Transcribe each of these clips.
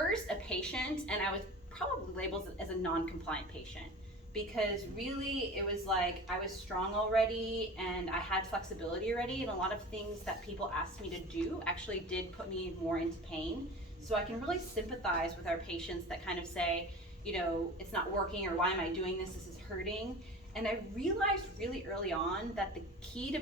first a patient, and I was probably labeled as a non-compliant patient, because really it was like I was strong already and I had flexibility already, and a lot of things that people asked me to do actually did put me more into pain. So I can really sympathize with our patients that kind of say, you know, it's not working, or why am I doing this? This is hurting. And I realized really early on that the key to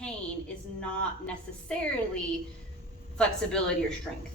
pain is not necessarily flexibility or strength.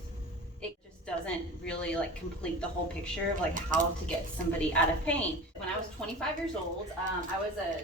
It just doesn't really like complete the whole picture of like how to get somebody out of pain. When I was 25 years old, I was a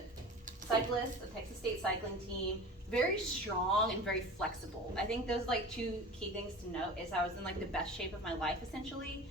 cyclist, a Texas State cycling team, very strong and very flexible. I think those like two key things to note is I was in like the best shape of my life essentially.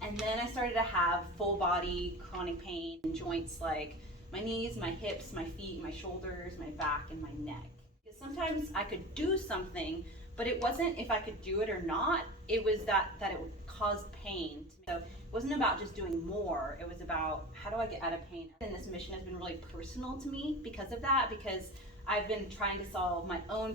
And then I started to have full body chronic pain in joints like my knees, my hips, my feet, my shoulders, my back, and my neck. Because sometimes I could do something, but it wasn't if I could do it or not, it was that it would cause pain. So it wasn't about just doing more, it was about how do I get out of pain. And this mission has been really personal to me because of that, because I've been trying to solve my own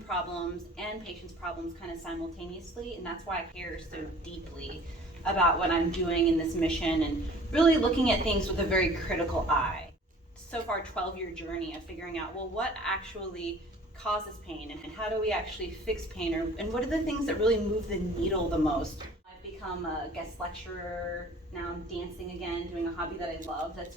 problems and patients' problems kind of simultaneously, and that's why I care so deeply about what I'm doing in this mission and really looking at things with a very critical eye. So far, 12-year journey of figuring out, well, what actually causes pain and how do we actually fix pain, and what are the things that really move the needle the most. I've become a guest lecturer, now I'm dancing again, doing a hobby that I love that's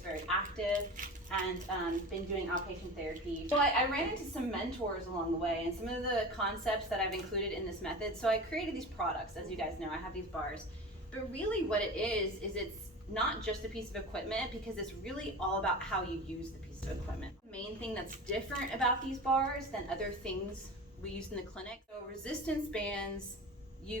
very active, and been doing outpatient therapy. So I ran into some mentors along the way and some of the concepts that I've included in this method. So I created these products, as you guys know, I have these bars. But really what it is it's not just a piece of equipment, because it's really all about how you use the piece of equipment. The main thing that's different about these bars than other things we use in the clinic, so resistance bands, you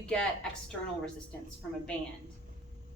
get external resistance from a band.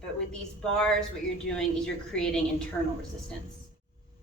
But with these bars, what you're doing is you're creating internal resistance.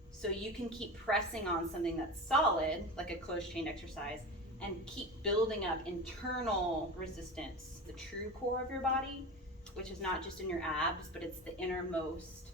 So you can keep pressing on something that's solid, like a closed chain exercise, and keep building up internal resistance, the true core of your body, which is not just in your abs, but it's the innermost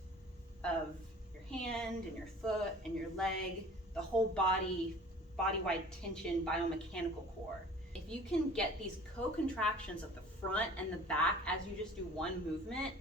of your hand and your foot and your leg, the whole body-wide tension biomechanical core. If you can get these co-contractions of the front and the back as you just do one movement,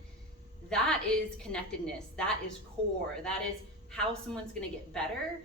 that is connectedness, that is core, that is how someone's gonna get better.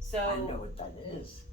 So I know what that is.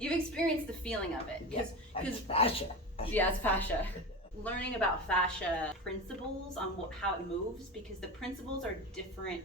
You've experienced the feeling of it. Yes, it's fascia. Yeah, it's fascia. Learning about fascia principles on how it moves, because the principles are different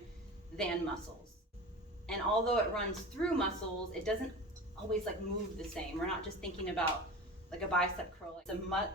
than muscles. And although it runs through muscles, it doesn't always like move the same. We're not just thinking about like a bicep curl.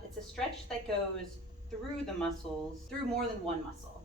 It's a stretch that goes through the muscles, through more than one muscle.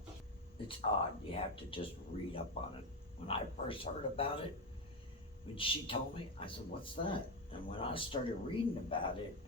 It's odd, you have to just read up on it. When I first heard about it, when she told me, I said, what's that? And when I started reading about it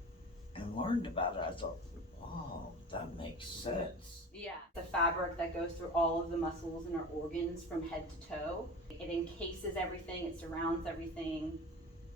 and learned about it, I thought, wow, that makes sense. Yeah, the fabric that goes through all of the muscles in our organs from head to toe. It encases everything, it surrounds everything.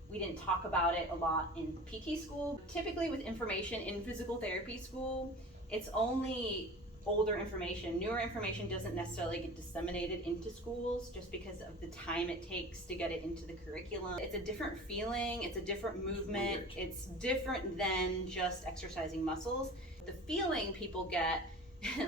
We didn't talk about it a lot in PT school. Typically with information in physical therapy school, it's only older information. Newer information doesn't necessarily get disseminated into schools just because of the time it takes to get it into the curriculum. It's a different feeling, it's a different movement, it's different than just exercising muscles. The feeling people get,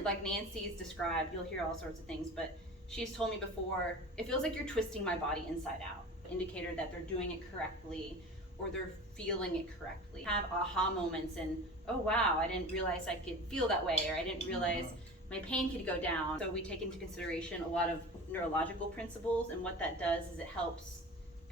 like Nancy's described, you'll hear all sorts of things, but she's told me before, it feels like you're twisting my body inside out. Indicator that they're doing it correctly or they're feeling it correctly. Have aha moments and, oh wow, I didn't realize I could feel that way, or I didn't realize my pain could go down. So we take into consideration a lot of neurological principles, and what that does is it helps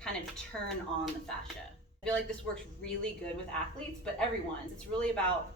kind of turn on the fascia. I feel like this works really good with athletes, but everyone's. It's really about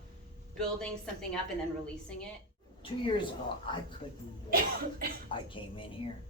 building something up and then releasing it. 2 years ago, I couldn't walk. I came in here.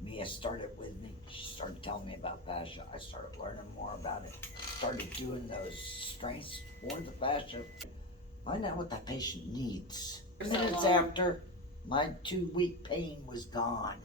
Mia started with me. She started telling me about fascia. I started learning more about it. Started doing those strengths for the fascia. Find out what that patient needs. Minutes after, my 2-week pain was gone.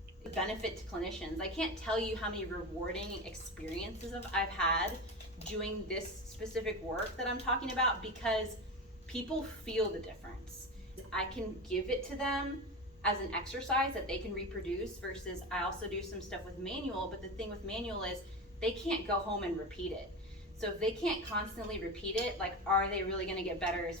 The benefit to clinicians. I can't tell you how many rewarding experiences I've had doing this specific work that I'm talking about, because people feel the difference. I can give it to them as an exercise that they can reproduce, versus I also do some stuff with manual, but the thing with manual is they can't go home and repeat it. So if they can't constantly repeat it, like, are they really gonna get better as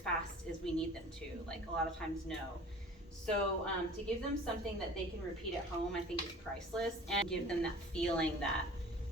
fast as we need them to? Like, a lot of times, no. So to give them something that they can repeat at home, I think is priceless, and give them that feeling that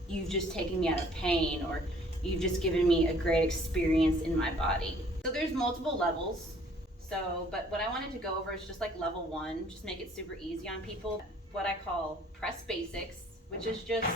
you've just taken me out of pain, or you've just given me a great experience in my body. So there's multiple levels. So, but what I wanted to go over is just like level 1, just make it super easy on people. What I call PressEX, which is just,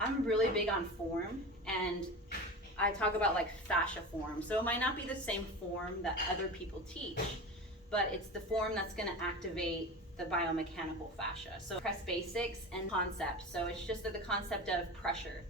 I'm really big on form, and I talk about like fascia form. So it might not be the same form that other people teach, but it's the form that's gonna activate the biomechanical fascia. So PressEX and concepts. So it's just the concept of pressure.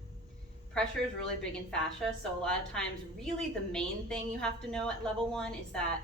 Pressure is really big in fascia. So a lot of times, really the main thing you have to know at level 1 is that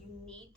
you need